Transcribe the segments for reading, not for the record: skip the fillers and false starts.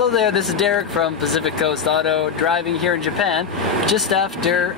Hello there, this is Derek from Pacific Coast Auto, driving here in Japan just after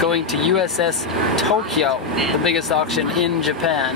going to USS Tokyo, the biggest auction in Japan.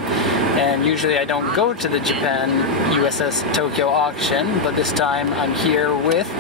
And usually I don't go to the Japan USS Tokyo auction, but this time I'm here with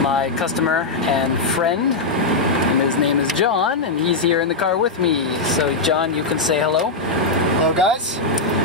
my customer and friend, and his name is John, and he's here in the car with me. So John, you can say hello. Hello guys.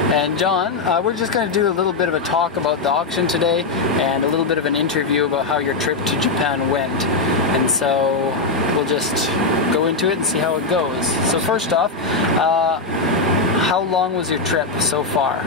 And John, we're just going to do a little bit of a talk about the auction today and a little bit of an interview about how your trip to Japan went. And so we'll just go into it and see how it goes. So first off, how long was your trip so far?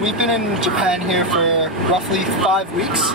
We've been in Japan here for roughly 5 weeks.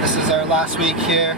This is our last week here.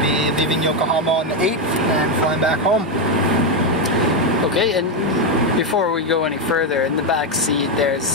We'll be leaving Yokohama on the 8th and flying back home. Okay, and before we go any further, in the back seat there's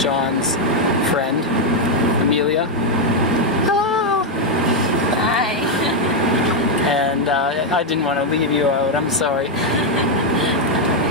John's friend, Amelia. Hello! Hi! And I didn't want to leave you out, I'm sorry.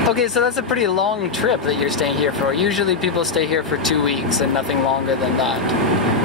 Okay, so that's a pretty long trip that you're staying here for. Usually people stay here for 2 weeks and nothing longer than that.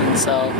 And so,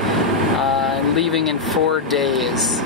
leaving in 4 days.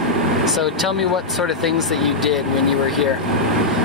So tell me what sort of things that you did when you were here.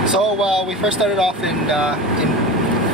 So we first started off in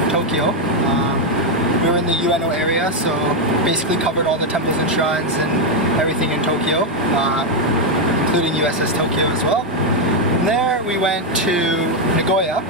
Tokyo. We were in the Ueno area, so basically covered all the temples and shrines and everything in Tokyo, including USS Tokyo as well. From there we went to Nagoya.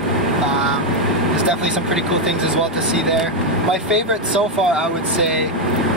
There's definitely some pretty cool things as well to see there. My favorite so far, I would say,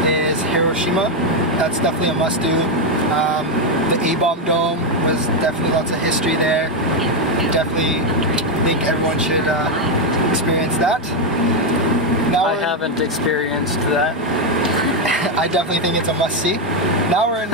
is Hiroshima. That's definitely a must-do. The A-bomb dome was definitely lots of history there. Definitely think everyone should experience that. Now I haven't experienced that. I definitely think it's a must-see. Now we're in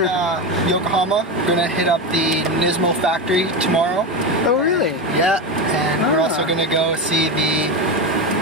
Yokohama. We're gonna hit up the Nismo factory tomorrow. Oh, really? Yeah, and we're also gonna go see the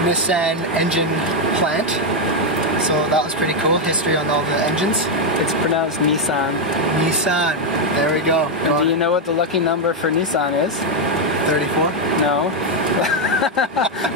Nissan engine plant. So that was pretty cool, history on all the engines. It's pronounced Nissan. Nissan, there we go. And do you know what the lucky number for Nissan is? 34? No.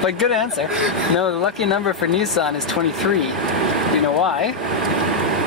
But good answer. No, the lucky number for Nissan is 23. Do you know why?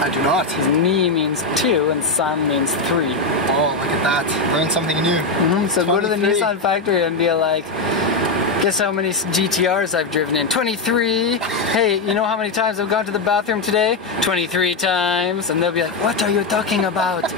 I do not. Because Ni means 2 and San means 3. Oh, look at that. Learn something new. So 23. Go to the Nissan factory and be like, guess how many GTRs I've driven in? 23! Hey, you know how many times I've gone to the bathroom today? 23 times! And they'll be like, what are you talking about?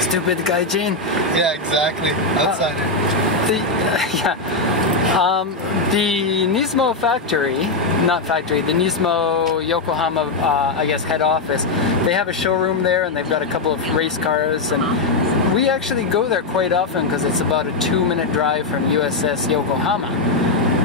Stupid gaijin. Yeah, exactly. Outsider. The Nismo factory, the Nismo Yokohama, I guess, head office, they have a showroom there and they've got a couple of race cars, and we actually go there quite often because it's about a 2-minute drive from USS Yokohama.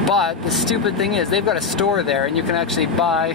But the stupid thing is they've got a store there and you can actually buy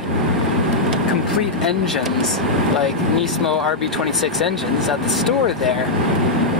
complete engines, like Nismo RB26 engines at the store there.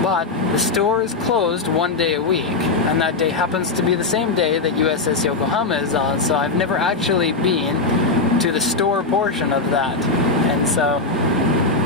But the store is closed 1 day a week, and that day happens to be the same day that USS Yokohama is on, so I've never actually been to the store portion of that. And so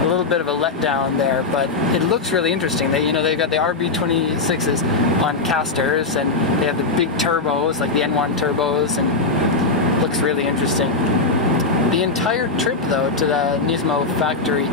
a little bit of a letdown there, but it looks really interesting. They've got the RB26s on casters, and they have the big turbos, like the N1 turbos, and it looks really interesting. The entire trip, though, to the Nismo factory,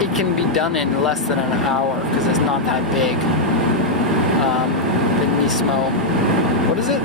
it can be done in less than an hour because it's not that big. The Nismo, what is it?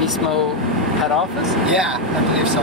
Nismo head office? Yeah, I believe so.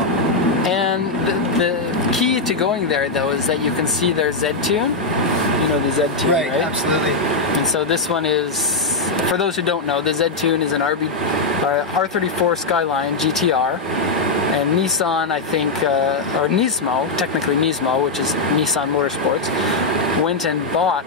And the key to going there, though, is that you can see their Z-Tune. You know the Z-Tune, right? Right, absolutely. And so this one is, for those who don't know, the Z-Tune is an R34 Skyline GTR. And Nissan, I think, or Nismo, technically Nismo, which is Nissan Motorsports, went and bought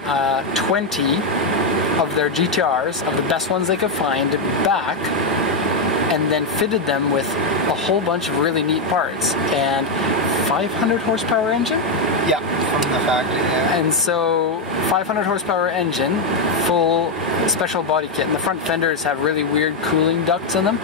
20 of their GTRs, of the best ones they could find, back, and then fitted them with a whole bunch of really neat parts. And 500 horsepower engine? Yeah, from the factory, yeah. And so 500 horsepower engine, full special body kit, and the front fenders have really weird cooling ducts in them.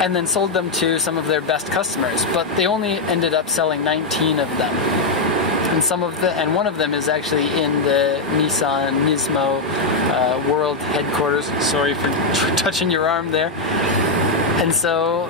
And then sold them to some of their best customers, but they only ended up selling 19 of them. And one of them is actually in the Nismo world headquarters. Sorry for touching your arm there. And so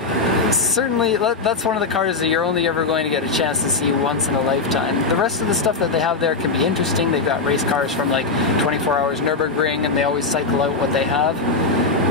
certainly, that's one of the cars that you're only ever going to get a chance to see once in a lifetime. The rest of the stuff that they have there can be interesting. They've got race cars from like 24 Hours Nürburgring, and they always cycle out what they have.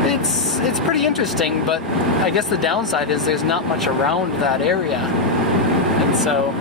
It's pretty interesting, but I guess the downside is there's not much around that area. And so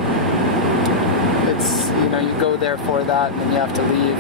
it's, you go there for that and then you have to leave.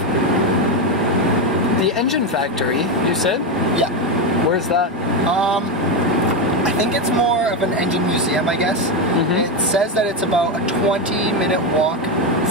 The engine factory, you said? Yeah. Where's that? I think it's more of an engine museum, I guess. Mm-hmm. It says that it's about a 20-minute walk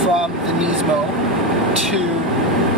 from the Nismo to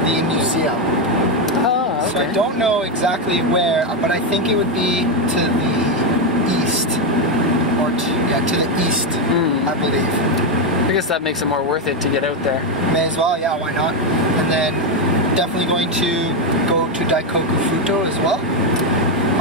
the museum. Oh, okay. So I don't know exactly where, but I think it would be to the east. Or to the east, I believe. I guess that makes it more worth it to get out there. May as well, yeah, why not? And then definitely going to go to Daikoku Futo as well.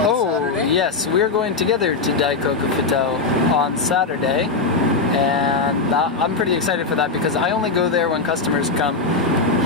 Saturday. Yes, we're going together to Daikoku Futo on Saturday, and I'm pretty excited for that because I only go there when customers come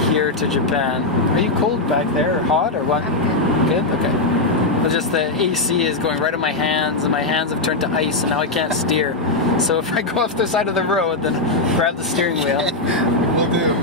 here to Japan. Are you cold back there, or hot, or what? I'm Good? Okay. It's just the AC is going right on my hands, and my hands have turned to ice, and now I can't steer. So if I go off the side of the road, then grab the steering wheel. Will do.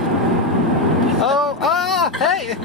Hey!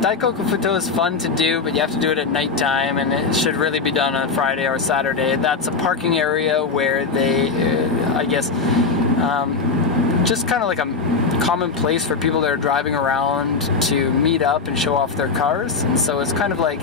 Daikoku Futo is fun to do, but you have to do it at nighttime, and it should really be done on Friday or Saturday. That's a parking area where they, I guess, just kind of like a common place for people that are driving around to meet up and show off their cars. And so it's kind of like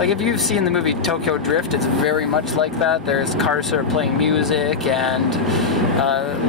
if you've seen the movie Tokyo Drift, it's very much like that. There's cars that are playing music and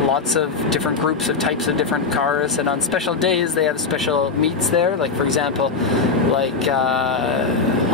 lots of different groups of types of different cars, and on special days they have special meets there. Like, for example,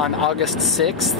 on August 6th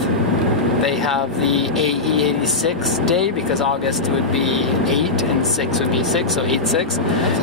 they have the AE86 day, because August would be 8 and 6 would be 6, so 8-6.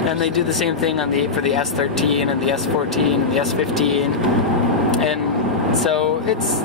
And they do the same thing for the S13 and the S14 and the S15. And so it's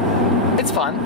fun.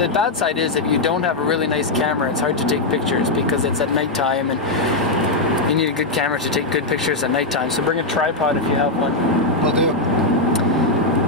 The bad side is if you don't have a really nice camera, it's hard to take pictures because it's at nighttime, and you need a good camera to take good pictures at nighttime. So bring a tripod if you have one. Will do.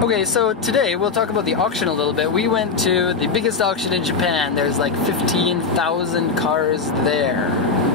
Okay, so today we'll talk about the auction a little bit. We went to the biggest auction in Japan. There's like 15,000 cars there.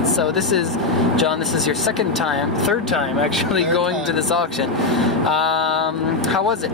So this is, John, this is your third time actually going to this auction. How was it?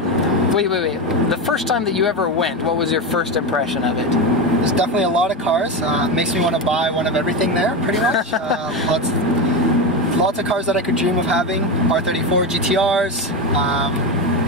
Wait. The first time that you ever went, what was your first impression of it? There's definitely a lot of cars. Makes me want to buy one of everything there, pretty much. Lots of cars that I could dream of having. R34 GTRs.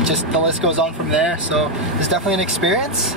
Just the list goes on from there. So it's definitely an experience.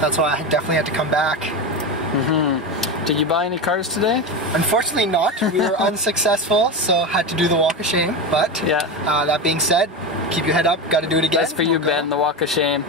That's why I definitely had to come back. Mm-hmm. Did you buy any cars today? Unfortunately not. We were unsuccessful, so had to do the walk of shame. But yeah. That being said, keep your head up, got to do it again. That's for you, Ben, the walk of shame.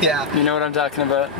Yeah. You know what I'm talking about.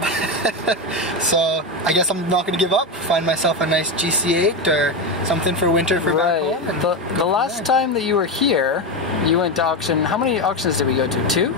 So I guess I'm not going to give up. Find myself a nice GC8 or something for winter for back home. And the last time that you were here, you went to auction. How many auctions did we go to? 2?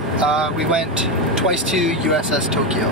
We went twice to USS Tokyo.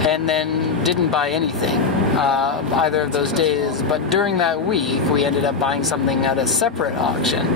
And then didn't buy anything either of those days. But during that week, we ended up buying something at a separate auction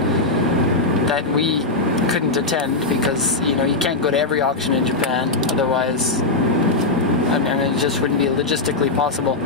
that we couldn't attend because, you can't go to every auction in Japan. Otherwise, it just wouldn't be logistically possible.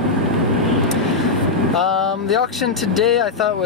The auction today, I thought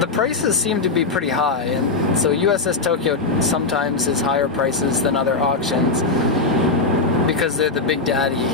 the prices seemed to be pretty high. And so USS Tokyo sometimes is higher prices than other auctions, because they're the big daddy.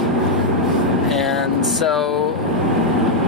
And so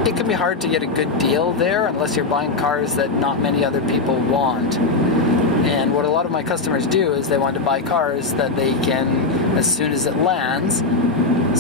it can be hard to get a good deal there unless you're buying cars that not many other people want. And what a lot of my customers do is they want to buy cars that they can, as soon as it lands,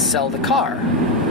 sell the car.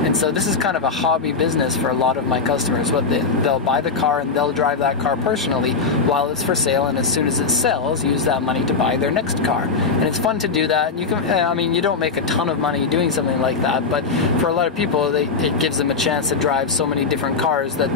And so this is kind of a hobby business for a lot of my customers. They'll buy the car and they'll drive that car personally while it's for sale, and as soon as it sells, use that money to buy their next car. And it's fun to do that. You can, you don't make a ton of money doing something like that, but for a lot of people, it gives them a chance to drive so many different cars that,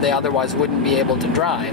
they otherwise wouldn't be able to drive.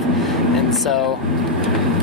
And so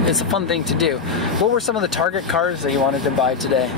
it's a fun thing to do. What were some of the target cars that you wanted to buy today?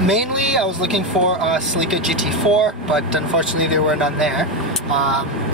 Mainly, I was looking for a Celica GT4, but unfortunately there were none there.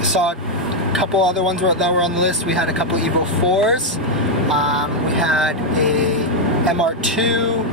Saw a couple other ones that were on the list. We had a couple Evo 4s. We had a MR2.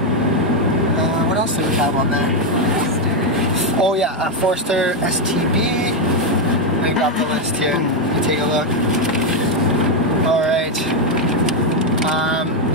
What else do we have on there? Oh yeah, a Forester STB. I got the list here. You take a look. Alright.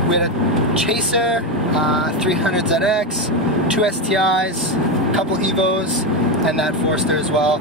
We had a Chaser, 300ZX, 2 STIs, a couple Evos, and that Forester as well.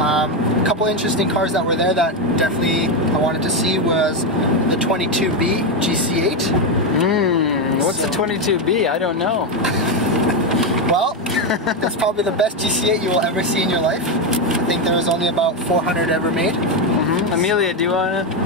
A couple interesting cars that were there that definitely I wanted to see was the 22B GC8. What's the 22B? I don't know. Well, that's probably the best GC8 you will ever see in your life. I think there was only about 400 ever made. Amelia, do you want to?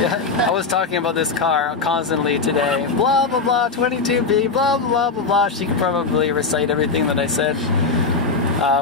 Yeah, I was talking about this car constantly today. Blah, blah, blah, 22B, blah, blah, blah, blah. She could probably recite everything that I said.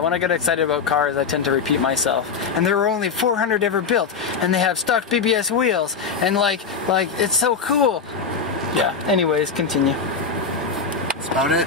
When I get excited about cars, I tend to repeat myself. And there were only 400 ever built, and they have stock BBS wheels, and like, it's so cool. Yeah, anyways, continue. That's about it.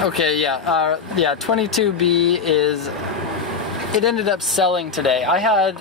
Okay, yeah, 22B is, it ended up selling today. I had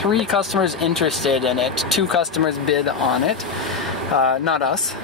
3 customers interested in it, 2 customers bid on it, not us.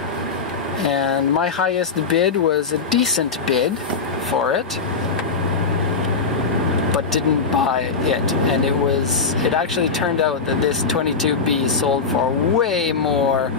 And my highest bid was a decent bid for it, but didn't buy it. And it actually turned out that this 22B sold for way more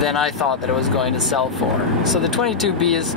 than I thought that it was going to sell for. So the 22B is,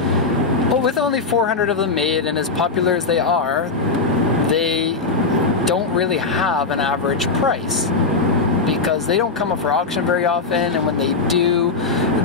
well, with only 400 of them made and as popular as they are, they don't really have an average price because they don't come up for auction very often, and when they do,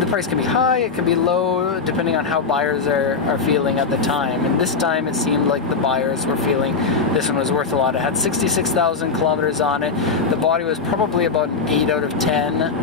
the price can be high, it can be low, depending on how buyers are feeling at the time. And this time it seemed like the buyers were feeling this one was worth a lot. It had 66,000 kilometers on it. The body was probably about an 8 out of 10,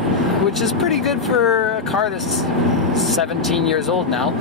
which is pretty good for a car that's 17 years old now.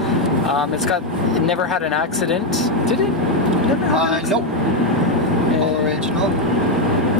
It never had an accident. Did it? Never had an accident? Nope. All original.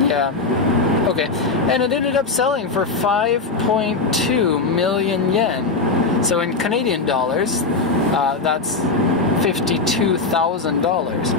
Yeah. Okay, and it ended up selling for 5.2 million yen. So in Canadian dollars, that's $52,000.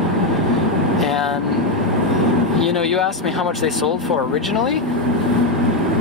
And, you know, you asked me how much they sold for originally.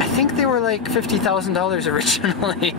I think they were like $50,000 originally.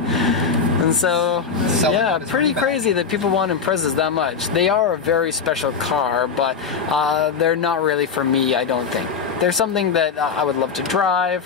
And so, yeah, pretty crazy that people want Imprezas that much. They are a very special car, but they're not really for me, I don't think. They're something that I would love to drive.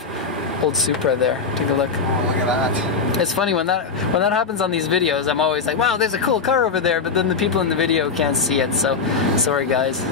Old Supra there. Take a look. Oh, look at that. It's funny when that happens on these videos, I'm always like, wow, there's a cool car over there, but then the people in the video can't see it, so sorry guys.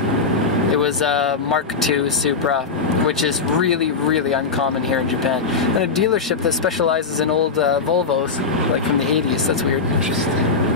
It was a Mark II Supra, which is really, really uncommon here in Japan. And a dealership that specializes in old Volvos, like from the 80s. That's weird. Interesting.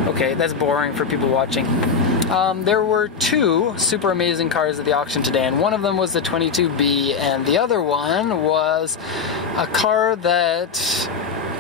Okay, that's boring for people watching. There were 2 super amazing cars at the auction today, and one of them was the 22B, and the other one was a car that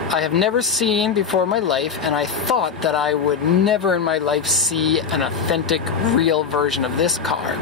I have never seen before in my life, and I thought that I would never in my life see an authentic, real version of this car.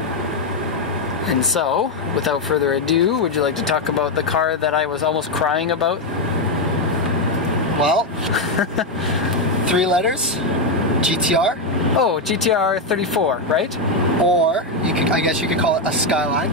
And so, without further ado, would you like to talk about the car that I was almost crying about? Well, 3 letters, GTR. Oh, GTR 34, right? Or, I guess you could call it a Skyline.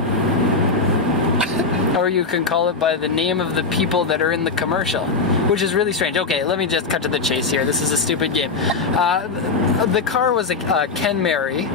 Or you can call it by the name of the people that are in the commercial, which is really strange. Okay, let me just cut to the chase here. This is a stupid game. The car was a Ken Mary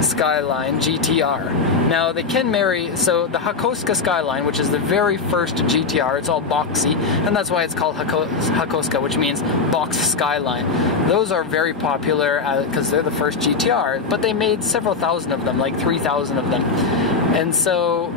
Skyline GTR. Now the Ken Mary, so the Hakosuka Skyline, which is the very first GTR, it's all boxy, and that's why it's called Hakosuka, which means box skyline. Those are very popular because they're the first GTR, but they made several thousand of them, like 3,000 of them. And so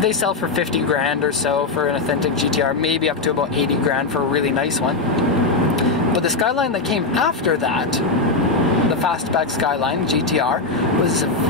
they sell for 50 grand or so for an authentic GTR, maybe up to about 80 grand for a really nice one. But the Skyline that came after that, the fastback Skyline GTR,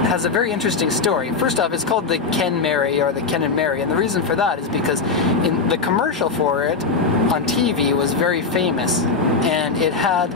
has a very interesting story. First off, it's called the Ken Mary, or the Ken and Mary, and the reason for that is because in the commercial for it on TV was very famous, and it had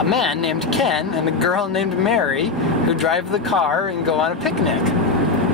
a man named Ken and a girl named Mary who drive the car and go on a picnic.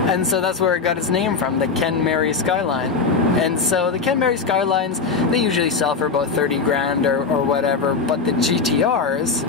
And so that's where it got its name from, the Ken Mary Skyline. And so the Ken Mary Skylines, they usually sell for about 30 grand or whatever, but the GTRs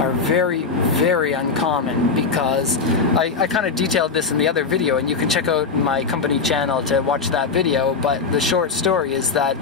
are very, very uncommon because I kind of detailed this in the other video, and you can check out my company channel to watch that video, but the short story is that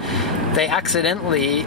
they accidentally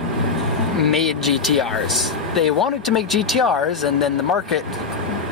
made GTRs. they wanted to make GTRs, and then the market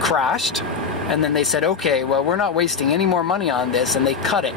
crashed, and then they said, okay, well, we're not wasting any more money on this, and they cut it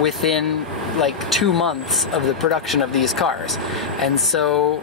within like 2 months of the production of these cars. And so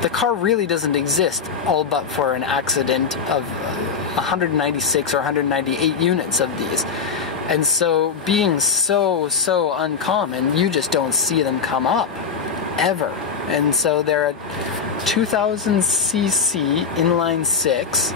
the car really doesn't exist, all but for an accident of 196 or 198 units of these. And so being so uncommon, you just don't see them come up ever. And so they're a 2000cc inline 6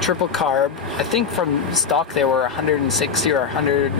triple carb. I think from stock they were 160 or 100